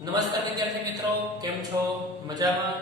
નમસ્કાર વિદ્યાર્થી મિત્રો, કેમ છો? મજામાં?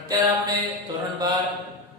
અત્યારે આપણે ધોરણ 12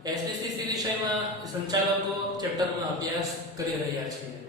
એસટીસીસી વિષયમાં સંચાલકો ચેપ્ટરનો અભ્યાસ કરી રહ્યા છીએ.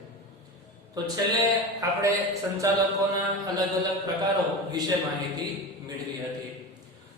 તો છેલ્લે આપણે સંચાલકોના અલગ અલગ પ્રકારો વિશે માહિતી મેળવી હતી.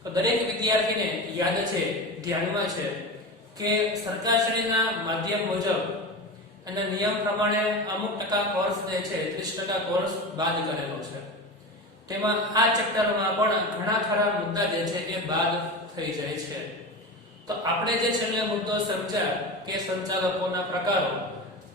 તો દરેક વિદ્યાર્થીને યાદ છે, ધ્યાનમાં છે કે સરકારશ્રીના માધ્યમ મુજબ અને નિયમ પ્રમાણે અમુક ટકા કોર્સ જે છે 30% કોર્સ બાદ કરેલો છે. તેમાં આ ચેપ્ટરમાં પણ ઘણા ખરા મુદ્દા જે છે એ બાદ થઈ જાય છે. તો આપણે જે છેલ્લે મુદ્દો સમજ્યા કે સંચાલકોના પ્રકારો,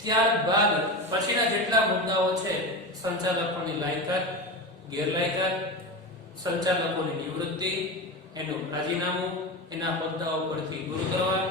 ત્યારબાદ પછીના જેટલા મુદ્દાઓ છે સંચાલકોની લાયકાત, ગેરલાયકાત, સંચાલકોની નિવૃત્તિ, એનું રાજીનામું, એના હોદ્દાઓ પરથી દૂર કરવા,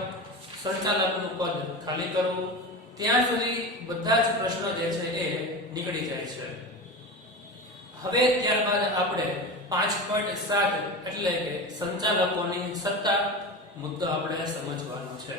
સંચાલકનું પદ ખાલી કરવું, ત્યાં સુધી બધા જ પ્રશ્નો જે છે એ નીકળી જાય છે. હવે ત્યારબાદ આપણે 5.7 એટલે કે સંચાલકોની સત્તા મુદ્દો આપણે સમજવાનો છે.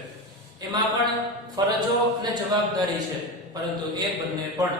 એમાં પણ ફરજો અને જવાબદારી છે, પરંતુ એ બંને પણ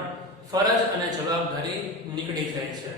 ફરજ અને જવાબદારી નીકળી જાય છે.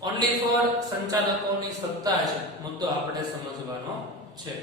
ઓન્લી ફોર સંચાલકોની સત્તા જ મુદ્દો આપણે સમજવાનો છે.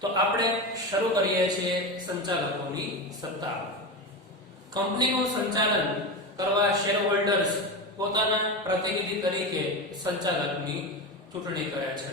તો આપણે શરૂ કરીએ છીએ સંચાલકોની સત્તા. કંપનીનું સંચાલન કરવા શેર હોલ્ડર્સ પોતાના પ્રતિનિધિ તરીકે સંચાલકની ચૂંટણી કરે છે.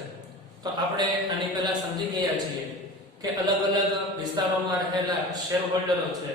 તો આપણે આની પહેલા સમજી ગયા છીએ કે અલગ અલગ વિસ્તારોમાં રહેલા શેર હોલ્ડરો છે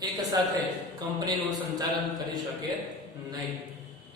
એક સાથે કંપનીનું સંચાલન કરી શકે નહીં.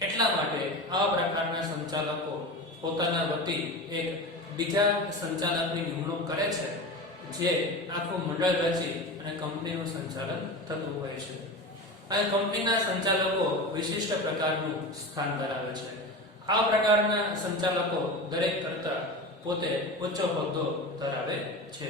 એટલા માટે આવા પ્રકારના સંચાલકો પોતાના વતી એક બીજા સંચાલકની નિમણૂક કરે છે, જે આખું મંડળ રચી અને કંપનીનું સંચાલન થતું હોય છે. આ કંપનીના સંચાલકો વિશિષ્ટ પ્રકારનું સ્થાન ધરાવે છે. આ પ્રકારના સંચાલકો દરેક કરતા પોતે ઊંચો હોદ્દો ધરાવે છે.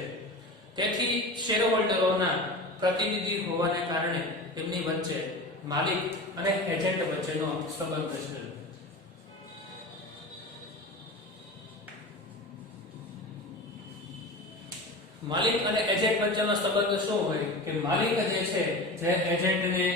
તેથી શેરહોલ્ડરોના પ્રતિનિધિ હોવાને કારણે તેમની વચ્ચે માલિક અને એજન્ટ વચ્ચેનો સંબંધ છે. માલિક અને એજન્ટ વચ્ચેનો સંબંધ શું હોય કે માલિક જે છે જે એજન્ટને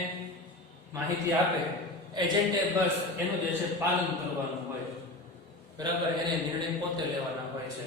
માહિતી આપે, એજન્ટે બસ એનું જે છે પાલન કરવાનું હોય, બરાબર, એને નિર્ણય પોતે લેવાના હોય છે.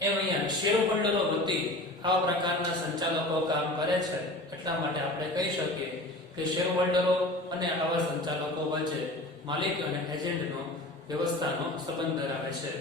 એમ અહીંયા શેર હોલ્ડરો વતી આવા પ્રકારના સંચાલકો કામ કરે છે. એટલા માટે આપણે કહી શકીએ કે શેર હોલ્ડરો અને આવા સંચાલકો વચ્ચે માલિક અને એજન્ટનો વ્યવસ્થાનો સંબંધ ધરાવે છે.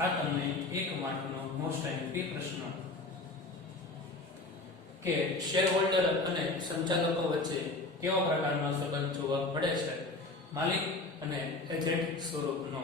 આ તમને 1 માર્કનો મોસ્ટ આઈએમપી પ્રશ્ન કે શેર હોલ્ડર અને સંચાલકો વચ્ચે કેવા પ્રકારનો સંબંધ જોવા મળે છે, માલિક અને એજન્ટ સ્વરૂપનો.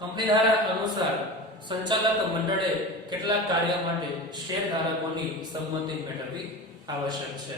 કંપની ધારા અનુસાર સંચાલક મંડળે કેટલાક કાર્ય માટે શેરધારકોની સંમતિ મેળવવી આવશ્યક છે.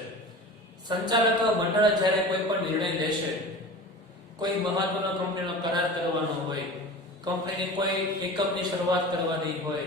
સંચાલક મંડળ જ્યારે કોઈ પણ નિર્ણય લેશે, કોઈ મહત્વનો કંપનીનો કરાર કરવાનો હોય, કંપનીની કોઈ એકમની શરૂઆત કરવાની હોય,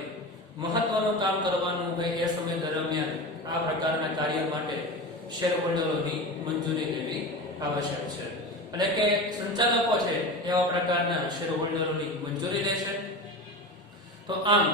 મહત્વનું કામ કરવાનું હોય, એ સમય દરમિયાન આ પ્રકારના કાર્ય માટે શેરહોલ્ડરોની મંજૂરી લેવી આવશ્યક છે. એટલે કે સંચાલકો છે એવા પ્રકારના શેરહોલ્ડરોની મંજૂરી લેશે. તો આમ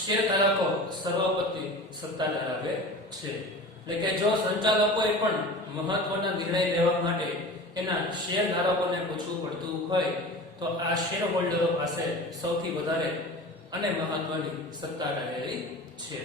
શેરધારકો સર્વોપરી સત્તા ધરાવે છે. એટલે કે જો સંચાલકોએ પણ મહત્વના નિર્ણય લેવા માટે એના શેરધારકોને પૂછવું પડતું હોય, તો આ શેરહોલ્ડરો પાસે સૌથી વધારે અને મહત્વની સત્તા રહેલી છે.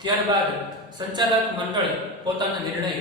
ત્યારબાદ સંચાલક મંડળ પોતાના નિર્ણય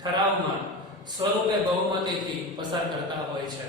ઠરાવમાં સ્વરૂપે બહુમતીથી પસાર કરતા હોય છે.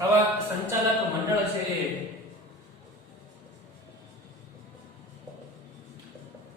આવા સંચાલક મંડળ છે એ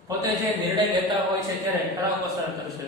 પોતે જે નિર્ણય લેતા હોય છે ત્યારે ઠરાવ પસાર કરશે.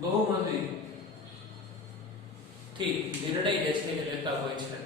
બહુમતીથી નિર્ણય જે છે એ લેતા હોય છે.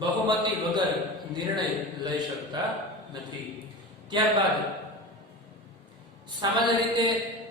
બહુમતી વગર નિર્ણય લઈ શકતા નથી. ત્યારબાદ સામાન્ય રીતે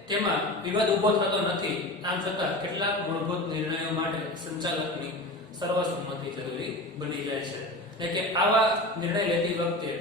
તેમાં વિવાદ ઉભો થતો નથી. આમ છતાં કેટલાક મૂળભૂત નિર્ણયો માટે સંચાલકની સર્વસંમતિ જરૂરી બની જાય છે. એટલે કે આવા નિર્ણય લેતી વખતે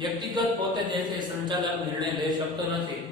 વ્યક્તિગત પોતે જે છે સંચાલક નિર્ણય લઈ શકતો નથી.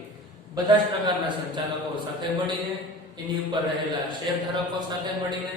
બધા જ પ્રકારના સંચાલકો સાથે મળીને, એની ઉપર રહેલા શેરધારકો સાથે મળીને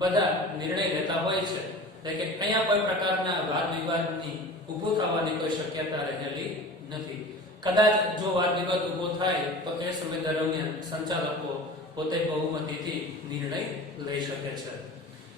બધા નિર્ણય લેતા હોય છે. એટલે કે અહીંયા કોઈ પ્રકારના વાદ વિવાદની ઊભું થવાની કોઈ શક્યતા રહેલી નથી. કદાચ જો વાદ વિવાદ ઊભો થાય તો એ સમય દરમિયાન સંચાલકો પોતે બહુમતીથી નિર્ણય લઈ શકે છે.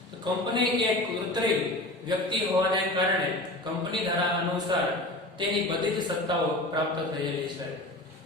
તો કંપની એક કૃત્રિમ વ્યક્તિ હોવાને કારણે કંપની ધારા અનુસાર તેની બધી જ સત્તાઓ પ્રાપ્ત થયેલી છે.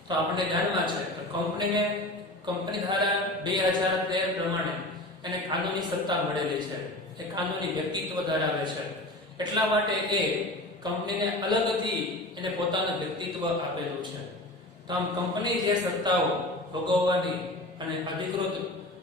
તો આપણને ધ્યાનમાં છે કે કંપની ધારા 2013 પ્રમાણે એને કાનૂની સત્તા મળેલી છે, એ કાનૂની વ્યક્તિત્વ ધરાવે છે. એટલા માટે એ કંપનીને અલગથી એને પોતાનું વ્યક્તિત્વ આપેલું છે. તો આમ કંપની જે સત્તાઓ ભોગવવાની અને અધિકૃત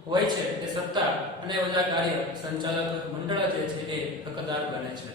હોય છે તે સત્તા અને બધા કાર્ય સંચાલક મંડળ જે છે એ હકદાર બને છે.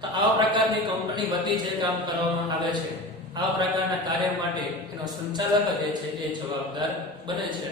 તો આવા પ્રકારની કંપની વતી જે કામ કરવામાં આવે છે, આવા પ્રકારના કાર્ય માટે એનો સંચાલક જે છે એ જવાબદાર બને છે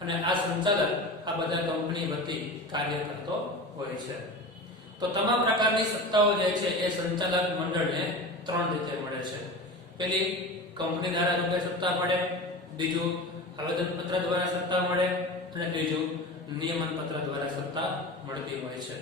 અને આ સંચાલક આ બધા કંપની વતી કાર્ય કરતો હોય છે. તો તમામ પ્રકારની સત્તાઓ જે છે એ સંચાલક મંડળને 3 રીતે મળે છે. પહેલી કંપની ધારા રૂપે સત્તા મળે, બીજું આવેદનપત્ર દ્વારા સત્તા મળે અને ત્રીજું નિયમન પત્ર દ્વારા સત્તા મળતી હોય છે.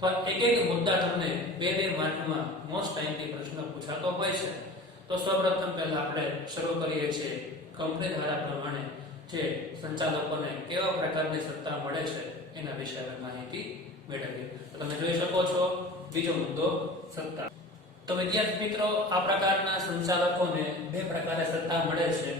તો એક એક મુદ્દા તમને 2 માર્કમાં મોસ્ટ ટાઈમથી પ્રશ્ન પૂછાતો હોય છે. તો સૌપ્રથમ પહેલા આપણે શરૂ કરીએ છીએ કંપની ધારા પ્રમાણે જે સંચાલકોને કેવા પ્રકારની સત્તા મળે છે એના વિશે માહિતી મેળવીએ. તો તમે જોઈ શકો છો બીજો મુદ્દો સત્તા. તો વિદ્યાર્થી મિત્રો, આ પ્રકારના સંચાલકોને 2 પ્રકારે સત્તા મળે છે.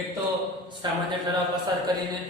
એક તો સામાન્ય ઠરાવ પસાર કરીને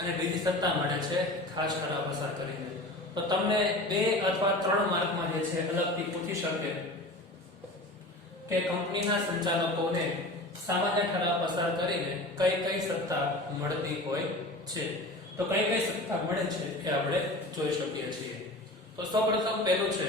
અને બીજી સત્તા મળે છે ખાસ ઠરાવ પસાર કરીને. તો તમને 2 અથવા 3 માર્કમાં જે છે અલગથી પૂછી શકે કે કંપનીના સંચાલકોને સામાન્ય ઠરાવ પસાર કરીને કઈ સત્તા મળતી હોય છે. તો કઈ સત્તા મળે છે એ આપણે જોઈ શકીએ છીએ. તો સૌપ્રથમ પહેલું છે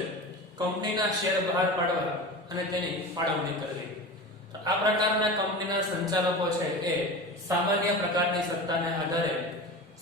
કંપનીના શેર બહાર પાડવા અને તેની ફાળવણી કરવી. તો આ પ્રકારના કંપનીના સંચાલકો છે એ સામાન્ય પ્રકારની સત્તાને આધારે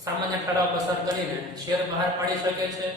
સામાન્ય ઠરાવ પસાર કરીને શેર બહાર પાડી શકે છે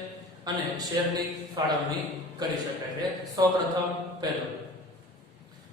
અને શેરની ફાળવણી કરી શકે છે. સૌપ્રથમ પહેલું.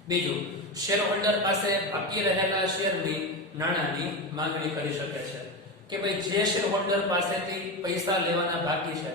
બીજું, શેર હોલ્ડર પાસે બાકી રહેલા શેરની નાણાંની માંગણી કરી શકે છે કે ભાઈ જે શેર હોલ્ડર પાસેથી પૈસા લેવાના બાકી છે,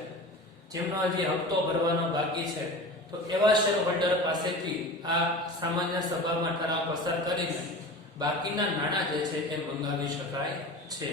જેમનો હજી હપ્તો ભરવાનો બાકી છે, તો એવા શેર હોલ્ડર પાસેથી આ સામાન્ય સભામાં ઠરાવ પસાર કરીને બાકીના નાણાં જે છે એ મંગાવી શકાય છે.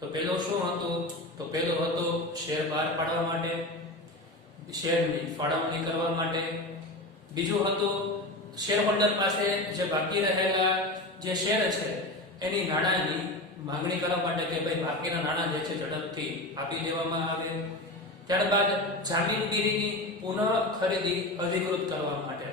તો પેલું શું હતું? તો પેલું હતું શેર બહાર પાડવા માટે, શેરની ફાળવણી કરવા માટે. બીજું હતું શેર હોલ્ડર પાસે જે બાકી રહેલા જે શેર છે એની નાણાંની માંગણી કરવા માટે કે ભાઈ બાકીના નાણાં જે છે ઝડપથી આપી દેવામાં આવે. ત્યારબાદ જામીનગીરીની પુનઃ ખરીદી અધિકૃત કરવા માટે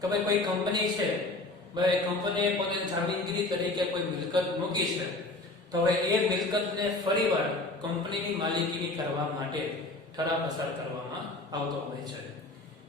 કે ભાઈ કોઈ કંપની છે, ભાઈ કંપનીએ પોતે જામીનગીરી તરીકે કોઈ મિલકત મૂકી છે, તો હવે એ મિલકતને ફરીવાર કંપનીની માલિકીની કરવા માટે ઠરાવ પસાર કરવામાં આવતો હોય છે.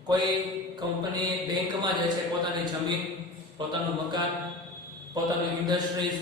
કોઈ કંપની બેંકમાં જે છે પોતાની જમીન, પોતાનું મકાન, પોતાની ઇન્ડસ્ટ્રીઝ,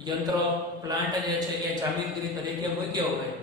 યંત્રો, પ્લાન્ટ જે છે એ જામીનગીરી તરીકે મૂક્યો હોય,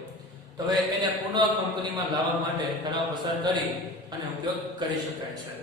તો હવે એને પુનઃ કંપનીમાં લાવવા માટે ઠરાવ પસાર કરી અને ઉપયોગ કરી શકાય છે.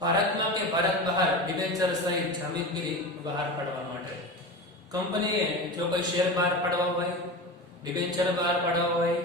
ભારતમાં કે ભારત બહાર ડિબેન્ચર સહિત જામીનગીરી બહાર પાડવા માટે કંપનીએ જો કોઈ શેર બહાર પાડવા હોય, ડિબેન્ચર બહાર પાડવા હોય,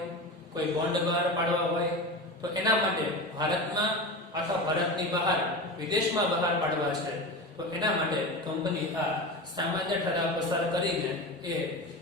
કોઈ બોન્ડ બહાર પાડવા હોય, તો એના માટે ભારતમાં અથવા ભારતની બહાર વિદેશમાં બહાર પાડવા છે, તો એના માટે કંપની આ સામાન્ય ઠરાવ પસાર કરીને એ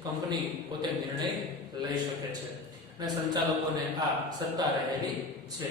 કંપની પોતે નિર્ણય લઈ શકે છે અને સંચાલકોને આ સત્તા રહેલી છે.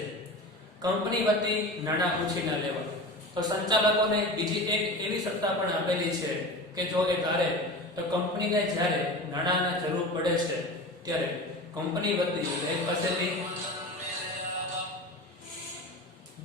કંપની વતી નાણાં ઉછીના લેવા. તો સંચાલકોને બીજી એક એવી સત્તા પણ આપેલી છે કે જો એ ધારે તો કંપનીને જ્યારે નાણાંની જરૂર પડે છે ત્યારે કંપની વતી બેંક પાસેથી,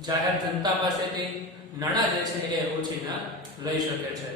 જાહેર જનતા પાસેથી નાણાં જે છે એ ઉછીના લઈ શકે છે.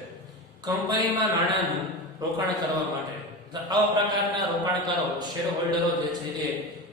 કંપનીમાં નાણાંનું રોકાણ કરવા માટે આવા પ્રકારના રોકાણકારો, શેર હોલ્ડરો જે છે એ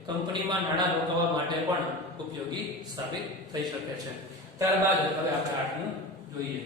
કંપનીમાં નાણાં રોકવા માટે પણ ઉપયોગી સાબિત થઈ શકે છે. ત્યારબાદ હવે આપણે 8મું જોઈએ.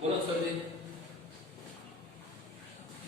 બોલો સરજી.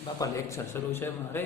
બાપા લેક્ચર શરૂ છે મારે.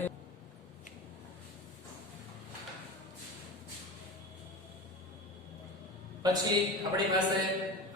પછી આપણી પાસે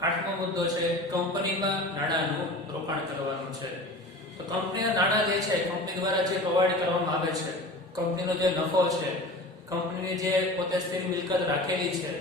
8મો મુદ્દો છે કંપનીમાં નાણાંનું રોકાણ કરવાનું છે. તો કંપનીના નાણાં જે છે કંપની દ્વારા જે પ્રોવાઈડ કરવામાં આવે છે, કંપનીનો જે નફો છે, કંપનીની જે પોતે સ્થિર મિલકત રાખેલી છે,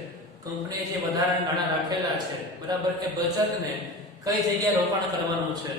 કંપનીએ જે વધારાના નાણાં રાખેલા છે, બરાબર, એ બચતને કઈ જગ્યાએ રોકાણ કરવાનું છે?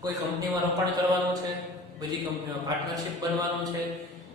કોઈ કંપનીમાં રોકાણ કરવાનું છે, બીજી કંપનીમાં પાર્ટનરશિપ બનવાનું છે,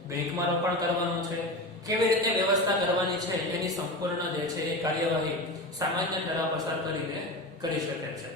બેંકમાં રોકાણ કરવાનું છે, કેવી રીતે વ્યવસ્થા કરવાની છે એની સંપૂર્ણ જે છે એ કાર્યવાહી સામાન્ય ઠરાવ પસાર કરીને કરી શકે છે.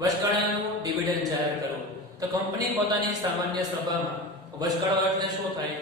વચગાળાનું ડિવિડન્ડ જાહેર કરવું. તો કંપની પોતાની સામાન્ય સભામાં વચગાળો એટલે શું થાય?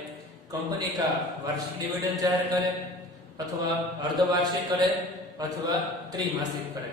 કંપની કા વાર્ષિક ડિવિડન્ડ જાહેર કરે અથવા અર્ધવાર્ષિક કરે અથવા ત્રિમાસિક કરે.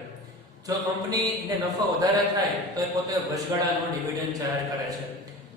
જો કંપનીને નફો વધારે થાય તો એ પોતે વચગાળાનો ડિવિડન્ડ જાહેર કરે છે.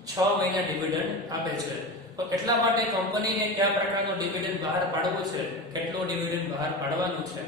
6 મહિના ડિવિડન્ડ આપે છે. તો એટલા માટે કંપનીને કયા પ્રકારનો ડિવિડન્ડ બહાર પાડવું છે, કેટલો ડિવિડન્ડ બહાર પાડવાનું છે,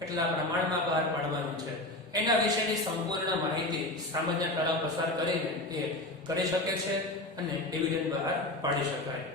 કેટલા પ્રમાણમાં બહાર પાડવાનું છે, એના વિશેની સંપૂર્ણ માહિતી સામાન્ય ઠરાવ પસાર કરીને એ કરી શકે છે અને ડિવિડન્ડ બહાર પાડી શકાય.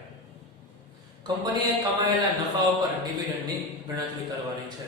કંપનીએ કમાયેલા નફા ઉપર ડિવિડન્ડની ગણતરી કરવાની છે.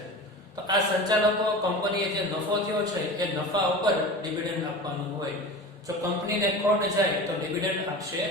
તો આ સંચાલકો કંપનીએ જે નફો થયો છે એ નફા ઉપર ડિવિડન્ડ આપવાનું હોય. જો કંપનીને ખોટ જાય તો ડિવિડન્ડ આપશે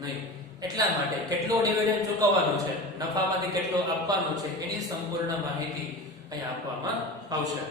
નહીં. એટલા માટે કેટલો ડિવિડન્ડ ચૂકવવાનો છે, નફામાંથી કેટલો આપવાનો છે એની સંપૂર્ણ માહિતી અહીં આપવામાં આવશે.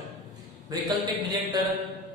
વૈકલ્પિક ડિરેક્ટર,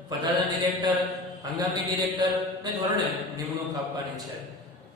વધારાના ડિરેક્ટર, હંગામી ડિરેક્ટર ને ધોરણે નિમણૂક આપવાની છે.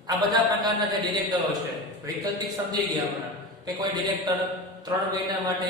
આ બધા પ્રકારના જે ડિરેક્ટરો છે, વૈકલ્પિક સમજી ગયા હમણાં કે કોઈ ડિરેક્ટર 3 મહિના માટે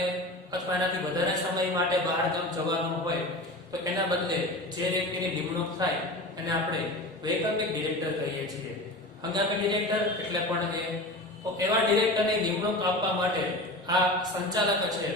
અથવા એનાથી વધારે સમય માટે બહાર ગામ જવાનું હોય તો એના બદલે જે વ્યક્તિની નિમણૂક થાય એને આપણે વૈકલ્પિક ડિરેક્ટર કહીએ છીએ. હંગામી ડિરેક્ટર એટલે પણ એવા ડિરેક્ટરની નિમણૂક આપવા માટે આ સંચાલક છે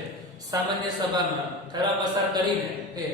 સામાન્ય સભામાં ઠરાવ પસાર કરીને એ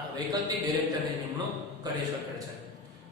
આ વૈકલ્પિક ડિરેક્ટરની નિમણૂક કરી શકે છે.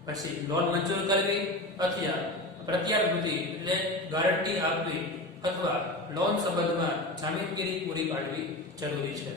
પછી લોન મંજૂર કરવી અથવા પ્રત્યાવૃત્તિ એટલે ગારંટી આપવી અથવા લોન સંબંધમાં જામીનગીરી પૂરી પાડવી જરૂરી છે.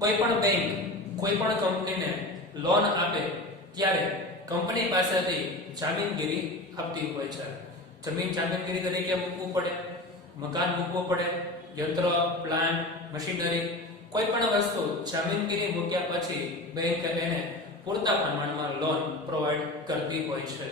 કોઈ પણ બેંક કોઈ પણ કંપનીને લોન આપે ત્યારે કંપની પાસેથી જામીનગીરી આપતી હોય છે. જમીન જામીનગીરી તરીકે મૂકવું પડે, મકાન મૂકવું પડે, યંત્ર, પ્લાન્ટ, મશીનરી, કોઈ પણ વસ્તુ જામીનગીરી મૂક્યા પછી બેંક એને પૂરતા પ્રમાણમાં લોન પ્રોવાઈડ કરતી હોય છે.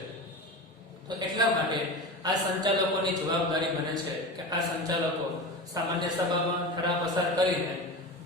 તો એટલા માટે આ સંચાલકોની જવાબદારી બને છે કે આ સંચાલકો સામાન્ય સભામાં ઠરાવ પસાર કરીને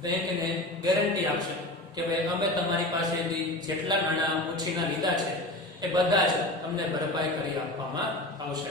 બેંકને ગેરંટી આપશે કે ભાઈ અમે તમારી પાસેથી જેટલા નાણાં ઉછીના લીધા છે એ બધા જ તમને ભરપાઈ કરી આપવામાં આવશે.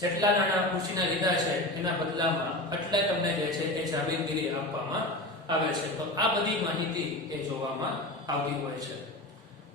જેટલા નાણાં ઉછીના લીધા છે એના બદલામાં એટલે તમને જે છે એ જામીનગીરી આપવામાં આવે છે. તો આ બધી માહિતી એ જોવામાં આવતી હોય છે.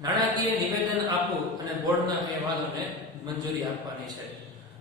નાણાકીય નિવેદન આપવું અને બોર્ડના અહેવાલોને મંજૂરી આપવાની છે.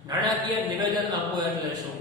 નાણાકીય નિવેદન આપવું એટલે શું?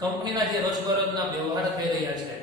કંપનીના જે રોજબરોજના વ્યવહાર થઈ રહ્યા છે,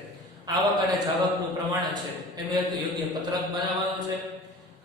આવક અને જાવકનું પ્રમાણ છે, એનું એક યોગ્ય પત્રક બનાવવાનું છે.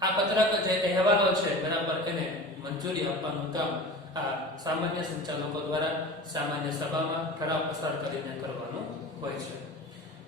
આ પત્રક જે અહેવાલો છે બરાબર એને મંજૂરી આપવાનું કામ આ સામાન્ય સંચાલકો દ્વારા સામાન્ય સભામાં ઠરાવ પસાર કરીને કરવાનું હોય છે.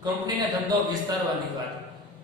કંપનીને ધંધો વિસ્તારવાની વાત.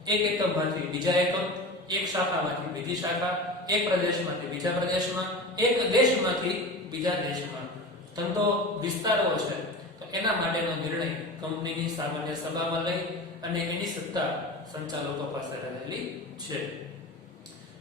એક એકમમાંથી બીજા એકમ, એક શાખામાંથી બીજી શાખા, એક પ્રદેશમાંથી બીજા પ્રદેશમાં, એક દેશમાંથી બીજા દેશમાં ધંધો વિસ્તારવો છે તો એના માટેનો નિર્ણય કંપનીની સામાન્ય સભામાં લઈ અને એની સત્તા સંચાલકો પાસે રહેલી છે.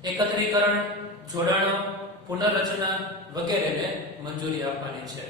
એકત્રીકરણ, જોડાણો, પુનર્રચના વગેરેને મંજૂરી આપવાની છે.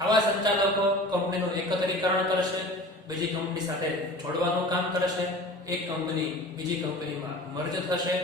આવા સંચાલકો કંપનીનું એકત્રીકરણ કરશે, બીજી કંપની સાથે જોડવાનું કામ કરશે, એક કંપની બીજી કંપનીમાં મર્જ થશે,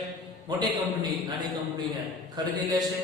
મોટી કંપની નાની કંપનીને ખરીદી લેશે.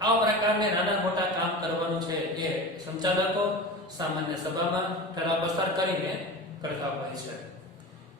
આવા પ્રકારને નાના મોટા કામ કરવાનું છે એ સંચાલકો સામાન્ય સભામાં ઠરાવ પસાર કરીને કરતા હોય છે.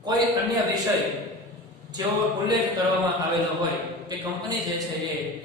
કોઈ અન્ય વિષય જેવો ઉલ્લેખ કરવામાં આવેલો હોય કે કંપની જે છે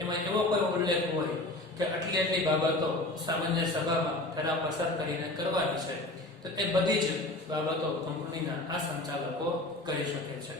એમાં એવો કોઈ ઉલ્લેખ હોય કે આટલી બાબતો સામાન્ય સભામાં ઠરાવ પસાર કરીને કરવાની છે તો એ બધી જ બાબતો કંપનીના આ સંચાલકો કરી શકે છે.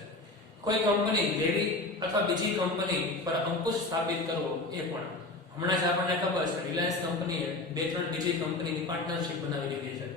કોઈ કંપની લેવી અથવા બીજી કંપની પર અંકુશ સ્થાપિત કરવો એ પણ હમણાં જ આપણને ખબર છે રિલાયન્સ કંપનીએ 2-3 બીજી કંપનીની પાર્ટનરશિપ બનાવી લીધી છે,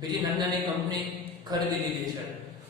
બીજી નાની કંપની ખરીદી લીધી છે.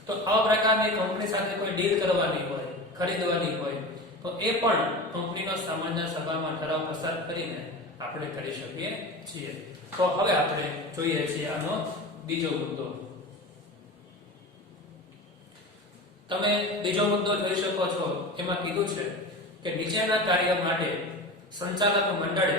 તો આ પ્રકારની કંપની સાથે કોઈ ડીલ કરવાની હોય, ખરીદવાની હોય તો એ પણ કંપનીનો સામાન્ય સભામાં ઠરાવ પસાર કરીને આપણે કરી શકીએ છીએ. તો હવે આપણે જોઈએ છીએ આનો બીજો મુદ્દો. તમે બીજો મુદ્દો જોઈ શકો છો. એમાં કીધું છે કે નીચેના કાર્ય માટે સંચાલક મંડળે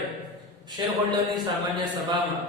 શેરહોલ્ડરની સામાન્ય સભામાં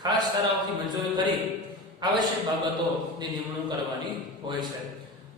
ખાસ ઠરાવથી મંજૂર કરી આવશ્યક બાબતોની નિમણૂક કરવાની હોય છે.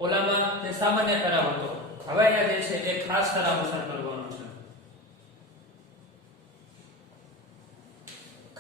ઓલામાં જે સામાન્ય ઠરાવ હતો, હવે અહીંયા જે છે એ ખાસ ઠરાવ પસાર કરવાનો છે.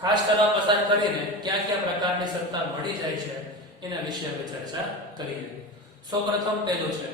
ખાસ ઠરાવ પસાર કરીને કયા કયા પ્રકારની સત્તા મળી જાય છે એના વિશે હવે ચર્ચા કરીએ. સૌપ્રથમ પહેલું છે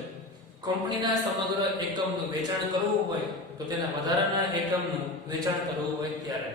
કંપનીના સમગ્ર એકમનું વેચાણ કરવું હોય તો તેના વધારાના એકમનું વેચાણ કરવું હોય ત્યારે.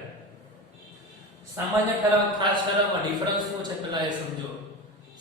સામાન્ય ઠરાવ ખાસ ઠરાવમાં ડિફરન્સ શું છે પહેલા એ સમજો.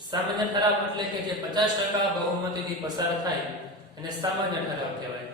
સામાન્ય ઠરાવ એટલે કે જે 50% બહુમતીથી પસાર થાય એને સામાન્ય ઠરાવ કહેવાય.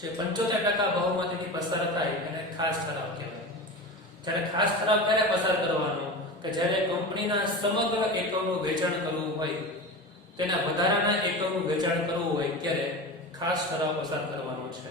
જે 75% બહુમતીથી પસાર થાય એને ખાસ ઠરાવ કહેવાય. જ્યારે ખાસ ઠરાવ ક્યારે પસાર કરવાનો કે જ્યારે કંપનીના સમગ્ર એકમનું વેચાણ કરવું હોય, તેના વધારાના એકમનું વેચાણ કરવું હોય ત્યારે ખાસ ઠરાવ પસાર કરવાનો છે.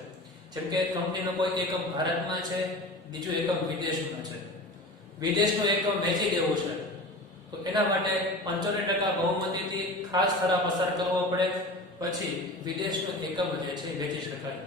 જેમ કે કંપનીનો કોઈ એકમ ભારતમાં છે, બીજું એકમ વિદેશમાં છે. વિદેશનું એકમ વેચી દેવું છે તો એના માટે 75% બહુમતીથી ખાસ ઠરાવ પસાર કરવો પડે, પછી વિદેશનું એકમ જે છે વેચી શકાય.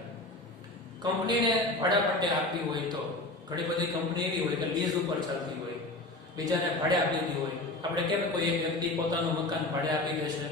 કંપનીને ભાડાપટ્ટે આપવી હોય તો ઘણી બધી કંપની એવી હોય કે લીઝ ઉપર ચાલતી હોય, બીજાને ભાડે આપી દીધી હોય. આપણે કેમ કોઈ એક વ્યક્તિ પોતાનું મકાન ભાડે આપી દે છે,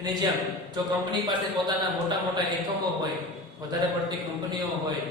એની જેમ જો કંપની પાસે પોતાના મોટા મોટા એકમો હોય, વધારે પડતી કંપનીઓ હોય,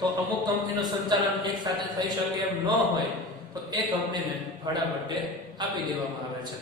તો અમુક કંપનીનું સંચાલન એક સાથે થઈ શકે એમ ન હોય તો એ કંપનીને ભાડાપટ્ટે આપી દેવામાં આવે છે.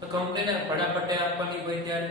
તો કંપનીને ભાડાપટ્ટે આપવાની હોય ત્યારે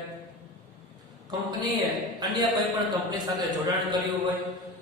કંપનીએ અન્ય કોઈ પણ કંપની સાથે જોડાણ કર્યું હોય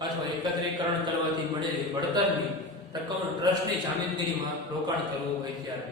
અથવા એકત્રીકરણ કરવાથી મળેલી વળતરની રકમ ટ્રસ્ટની જામીનગીરીમાં રોકાણ કરવું હોય ત્યારે.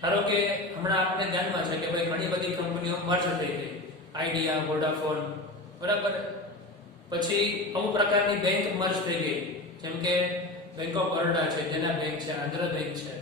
ધારો કે હમણાં આપણે ધ્યાનમાં છે કે ભાઈ ઘણી બધી કંપનીઓ મર્જ થઈ ગઈ, આઈડિયા, વોડાફોન, બરાબર. પછી અમુક પ્રકારની બેંક મર્જ થઈ ગઈ, જેમ કે બેંક ઓફ બરોડા છે, દેના બેંક છે, આંધ્ર બેંક છે.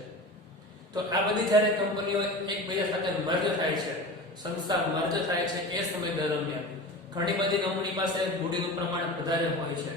તો આ બધી જ્યારે કંપનીઓ એકબીજા સાથે મર્જ થાય છે, સંસ્થા મર્જ થાય છે, એ સમય દરમિયાન ઘણી બધી કંપની પાસે મૂડીનું પ્રમાણ વધારે હોય છે.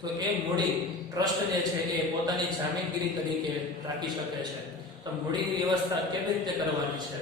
તો એ મૂડી ટ્રસ્ટ જે છે એ પોતાની જામીનગીરી તરીકે રાખી શકે છે. તો મૂડીની વ્યવસ્થા કેવી રીતે કરવાની છે,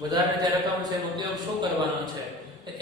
વધારે જે રકમ છે એનો ઉપયોગ શું કરવાનો છે,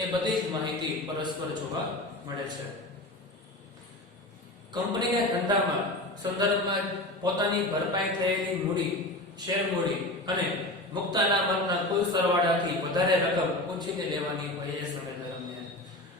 એ બધી જ માહિતી પરસ્પર જોવા મળે છે. કંપનીના ધંધામાં સંદર્ભમાં પોતાની ભરપાઈ થયેલી મૂડી, શેર મૂડી અને મુક્ત અનામતના કુલ સરવાળાથી વધારે રકમ પૂછીને લેવાની હોય એ સમય દરમિયાન.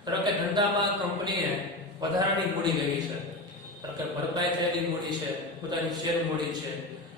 ધારો કે ધંધામાં કંપનીએ વધારાની મૂડી લેવી છે, ધારો કે ભરપાઈ થયેલી મૂડી છે, પોતાની શેર મૂડી છે,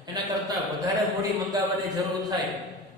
એના કરતા વધારે મૂડી મંગાવવાની જરૂર થાય,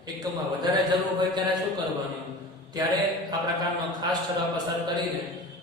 એકમમાં વધારે જરૂર હોય ત્યારે શું કરવાનું? ત્યારે આ પ્રકારનો ખાસ ઠરાવ પસાર કરીને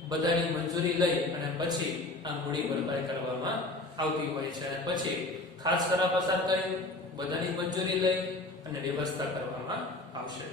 બધાની મંજૂરી લઈ અને પછી આ મૂડી ભરપાઈ કરવામાં આવતી હોય છે. અને પછી ખાસ ઠરાવ પસાર કરી બધાની મંજૂરી લઈ અને વ્યવસ્થા કરવામાં આવશે.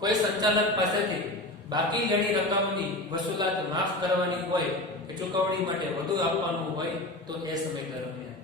કોઈ સંચાલક પાસેથી બાકી રહેલી રકમની વસૂલાત માફ કરવાની હોય કે ચૂકવણી માટે વધુ આપવાનું હોય તો એ સમય દરમિયાન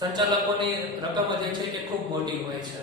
સંચાલકોની રકમ જે છે એ ખૂબ મોટી હોય છે.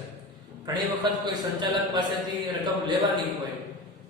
ઘણી વખત કોઈ સંચાલક પાસેથી રકમ લેવાની હોય,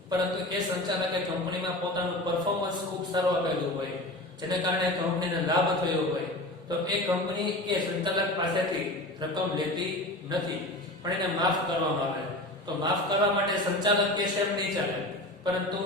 પરંતુ એ સંચાલકે કંપનીમાં પોતાનું પરફોર્મન્સ ખૂબ સારું આપેલું હોય, જેને કારણે કંપનીને લાભ થયો હોય, તો એ કંપની એ સંચાલક પાસેથી રકમ લેતી નથી, પણ એને માફ કરવામાં આવે. તો માફ કરવા માટે સંચાલક કે એમ નહીં ચાલે, પરંતુ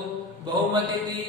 બહુમતીથી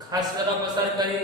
ખાસ ઠરાવ પસાર કરી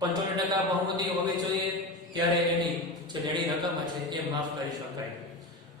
75% બહુમતી હોવી જોઈએ ત્યારે એની જે લેણી રકમ છે એ માફ કરી શકાય.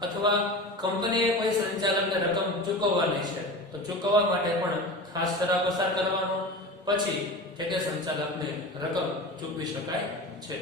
અથવા કંપનીએ કોઈ સંચાલકને રકમ ચૂકવવાની છે તો ચૂકવવા માટે પણ ખાસ ઠરાવ પસાર કરવાનો, પછી તે સંચાલકને રકમ ચૂકવી શકાય છે.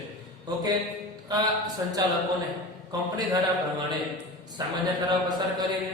ઓકે, આ સંચાલકોને કંપની ધારા પ્રમાણે સામાન્ય ઠરાવ પસાર કરીને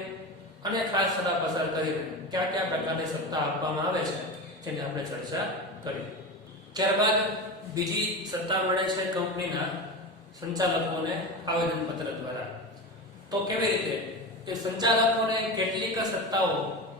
અને ખાસ ઠરાવ પસાર કરીને કયા કયા પ્રકારની સત્તા આપવામાં આવે છે જેની આપણે ચર્ચા કરી. ત્યારબાદ બીજી સત્તા મળે છે કંપનીના સંચાલકોને આવેદનપત્ર દ્વારા. તો કેવી રીતે? કે સંચાલકોને કેટલીક સત્તાઓ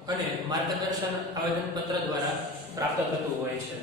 અને માર્ગદર્શન આવેદનપત્ર દ્વારા પ્રાપ્ત થતું હોય છે.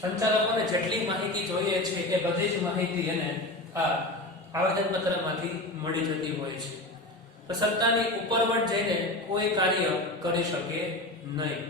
સંચાલકોને જેટલી માહિતી જોઈએ છે એ બધી જ માહિતી એને આ આવેદનપત્રમાંથી મળી જતી હોય છે. તો સત્તાની ઉપરવટ જઈને કોઈ કાર્ય કરી શકે નહીં.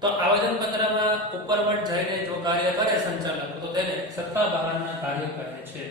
તો આવેદનપત્રમાં ઉપરવટ જઈને જો કાર્ય કરે સંચાલક તો તેને સત્તા બહારના કાર્ય કહે છે.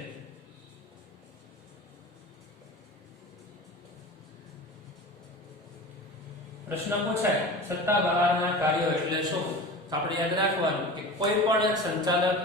પ્રશ્ન પૂછાય સત્તા બહારના કાર્યો એટલે શું? આપણે યાદ રાખવાનું કે કોઈ પણ સંચાલક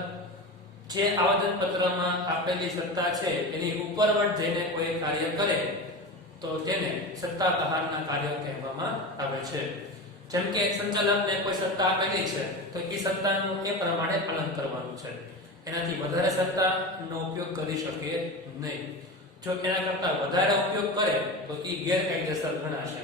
જે આવેદનપત્રમાં આપેલી સત્તા છે એની ઉપરવટ જઈને કોઈ કાર્ય કરે તો તેને સત્તા બહારના કાર્ય કહેવામાં આવે છે. જેમ કે એક સંચાલકને કોઈ સત્તા આપેલી છે તો એ સત્તાનું એ પ્રમાણે પાલન કરવાનું છે, એનાથી વધારે સત્તાનો ઉપયોગ કરી શકે નહીં. જો એના કરતા વધારે ઉપયોગ કરે તો એ ગેરકાયદેસર ગણાશે,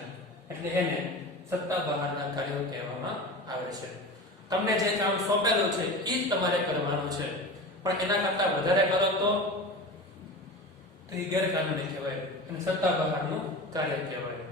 એટલે એને સત્તા બહારના કાર્યો કહેવામાં આવે છે. તમને જે કામ સોંપેલું છે એ જ તમારે કરવાનું છે, પણ એના કરતા વધારે કરો તો એ ગેરકાનૂની કહેવાય અને સત્તા બહારનું કાર્ય કહેવાય.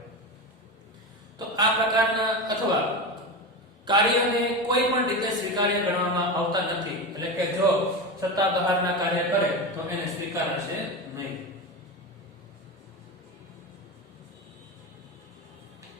તો આ પ્રકારના અથવા કાર્યને કોઈ પણ રીતે સ્વીકાર્ય ગણવામાં આવતા નથી, એટલે કે જો સત્તા બહારના કાર્ય કરે તો એને સ્વીકારાશે નહીં.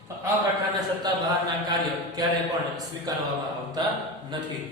તો આ પ્રકારના સત્તા બહારના કાર્ય ક્યારે પણ સ્વીકારવામાં આવતા નથી.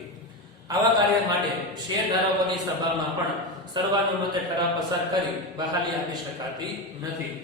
આવા કાર્ય માટે શેરધારકોની સભામાં પણ સર્વાનુમતે ઠરાવ પસાર કરી બહાલી આપી શકાતી નથી.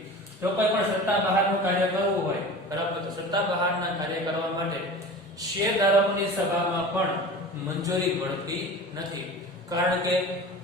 જો કોઈ પણ સત્તા બહારનું કાર્ય કરવું હોય, બરાબર, તો સત્તા બહારના કાર્ય કરવા માટે શેરધારકોની સભામાં પણ મંજૂરી મળતી નથી. કારણ કે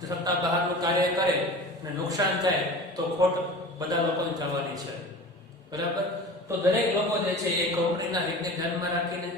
સત્તા બહારનું કાર્ય કરે અને નુકસાન થાય તો ખોટ બધા લોકોને જવાની છે, બરાબર. તો દરેક લોકો જે છે એ કંપનીના હિતને ધ્યાનમાં રાખીને,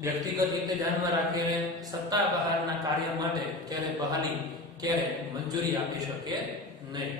વ્યક્તિગત હિતને ધ્યાનમાં રાખીને સત્તા બહારના કાર્ય માટે ક્યારે બહાલી ક્યારે મંજૂરી આપી શકે નહીં.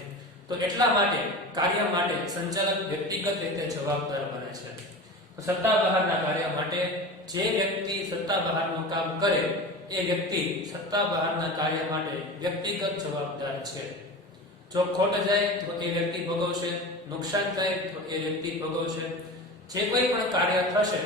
તો એટલા માટે કાર્ય માટે સંચાલક વ્યક્તિગત રીતે જવાબદાર બને છે. સત્તા બહારના કાર્ય માટે જે વ્યક્તિ સત્તા બહારનું કામ કરે એ વ્યક્તિ સત્તા બહારના કાર્ય માટે વ્યક્તિગત જવાબદાર છે. જો ખોટ જાય તો એ વ્યક્તિ ભોગવશે, નુકસાન થાય તો એ વ્યક્તિ ભોગવશે. જે કોઈ પણ કાર્ય થશે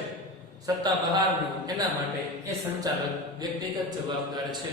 સત્તા બહારનું, એના માટે એ સંચાલક વ્યક્તિગત જવાબદાર છે.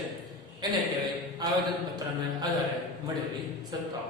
એને કહેવાય આવેદન પત્રના આધારે મળેલી સત્તાઓ.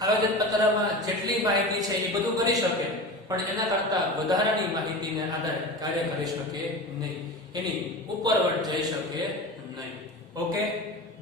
આવેદન પત્રમાં જેટલી માહિતી છે એ બધું કરી શકે, પણ એના કરતા વધારાની માહિતીને આધારે કાર્ય કરી શકે નહીં, એની ઉપરવટ જઈ શકે નહીં. Okay,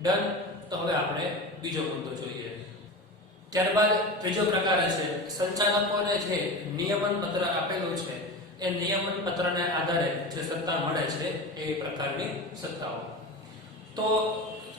done. તો હવે આપણે બીજો મુદ્દો જોઈએ. ત્યારબાદ ત્રીજો પ્રકાર છે સંચાલકોને જે નિયમન પત્ર આપેલું છે એ નિયમન પત્રને આધારે જે સત્તા મળે છે એ પ્રકારની સત્તાઓ. તો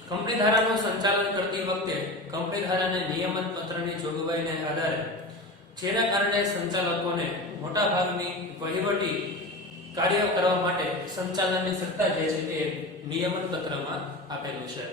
કંપની ધારાનું સંચાલન કરતી વખતે કંપની ધારાને નિયમન પત્રની જોગવાઈને આધારે જેના કારણે સંચાલકોને મોટા ભાગની વહીવટી કાર્ય કરવા માટે સંચાલનની સત્તા જે છે એ નિયમન પત્રમાં આપેલું છે.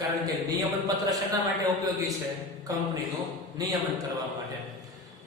કારણ કે નિયમન પત્ર શેના માટે ઉપયોગી છે? કંપનીનું નિયમન કરવા માટે.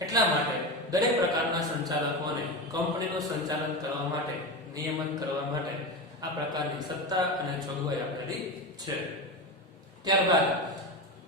એટલા માટે દરેક પ્રકારના સંચાલકોને કંપનીનું સંચાલન કરવા માટે, નિયમન કરવા માટે આ પ્રકારની સત્તા અને જોગવાઈ આપેલી છે. ત્યારબાદ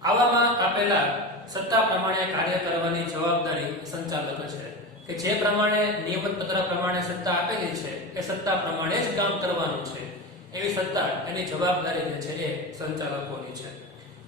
આવામાં આપેલા સત્તા પ્રમાણે કાર્ય કરવાની જવાબદારી સંચાલક છે, કે જે પ્રમાણે નિયમન પત્ર પ્રમાણે સત્તા આપેલી છે એ સત્તા પ્રમાણે જ કામ કરવાનું છે. એવી સત્તા, એની જવાબદારી જે છે એ સંચાલકોની છે.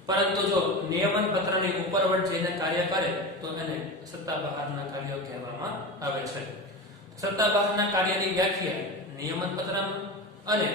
પરંતુ જો નિયમન પત્રની ઉપરવટ જઈને કાર્ય કરે તો એને સત્તા બહારના કાર્યો કહેવામાં આવે છે. સત્તા બહારના કાર્યની વ્યાખ્યા નિયમન પત્રમાં અને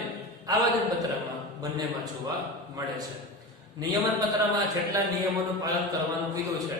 આવેદન પત્રમાં બંનેમાં જોવા મળે છે. નિયમન પત્રમાં જેટલા નિયમોનું પાલન કરવાનું કીધું છે,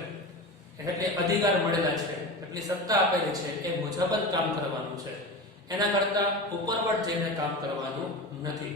એટલે અધિકાર મળેલા છે, એટલી સત્તા આપેલી છે, એ મુજબ જ કામ કરવાનું છે. એના કરતા ઉપરવટ જઈને કામ કરવાનું નથી.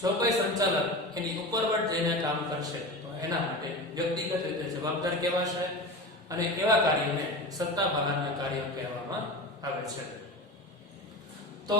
જો કોઈ સંચાલક એની ઉપરવટ જઈને કામ કરશે તો એના માટે વ્યક્તિગત રીતે જવાબદાર કહેવાશે અને એવા કાર્યને સત્તા બહારના કાર્ય કહેવામાં આવે છે. તો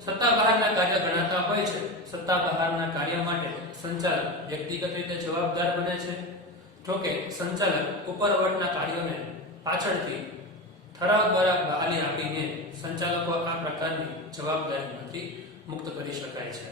સત્તા બહારના કાર્ય ગણાતા હોય છે. સત્તા બહારના કાર્ય માટે સંચાલક વ્યક્તિગત રીતે જવાબદાર બને છે. જોકે સંચાલક ઉપરવટના કાર્યોને પાછળથી ઠરાવ દ્વારા બહાલી આપીને સંચાલકો આ પ્રકારની જવાબદારીમાંથી મુક્ત કરી શકાય છે.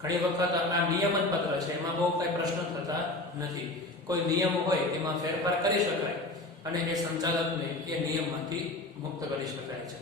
ઘણી વખત આ નિયમન પત્ર છે એમાં બહુ કઈ પ્રશ્ન થતા નથી. કોઈ નિયમ હોય તેમાં ફેરફાર કરી શકાય અને એ સંચાલકને એ નિયમમાંથી મુક્ત કરી શકાય છે.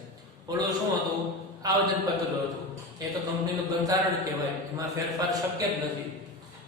ઓલું શું હતું? આવેદન પત્ર હતું. એ તો કંપનીનું બંધારણ કહેવાય, એમાં ફેરફાર શક્ય જ નથી.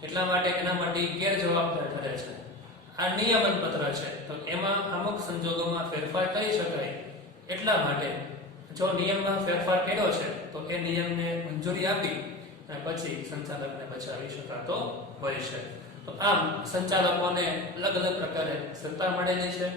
એટલા માટે એના માટે ગેરજવાબદાર ઠરે છે. આ નિયમન પત્ર છે તો એમાં અમુક સંજોગોમાં ફેરફાર કરી શકાય. એટલા માટે જો નિયમમાં ફેરફાર કર્યો છે તો એ નિયમને મંજૂરી આપી અને પછી સંચાલકને બચાવી શકાતો હોય છે. તો આમ સંચાલકોને અલગ અલગ પ્રકારે સત્તા મળેલી છે.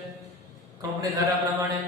કંપની ધારા પ્રમાણે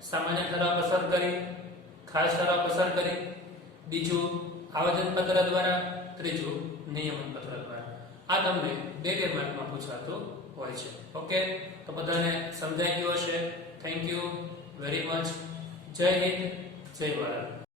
સામાન્ય ઠરાવ પસાર કરી, ખાસ ઠરાવ પસાર કરી, બીજું આવેદન પત્ર દ્વારા, ત્રીજું નિયમન પત્ર દ્વારા. આ તમને 2 માર્કમાં પૂછાતું હોય છે. ઓકે, તો બધાને સમજાઈ ગયું હશે. Thank you very much. જય હિન્દ, જય ભારત.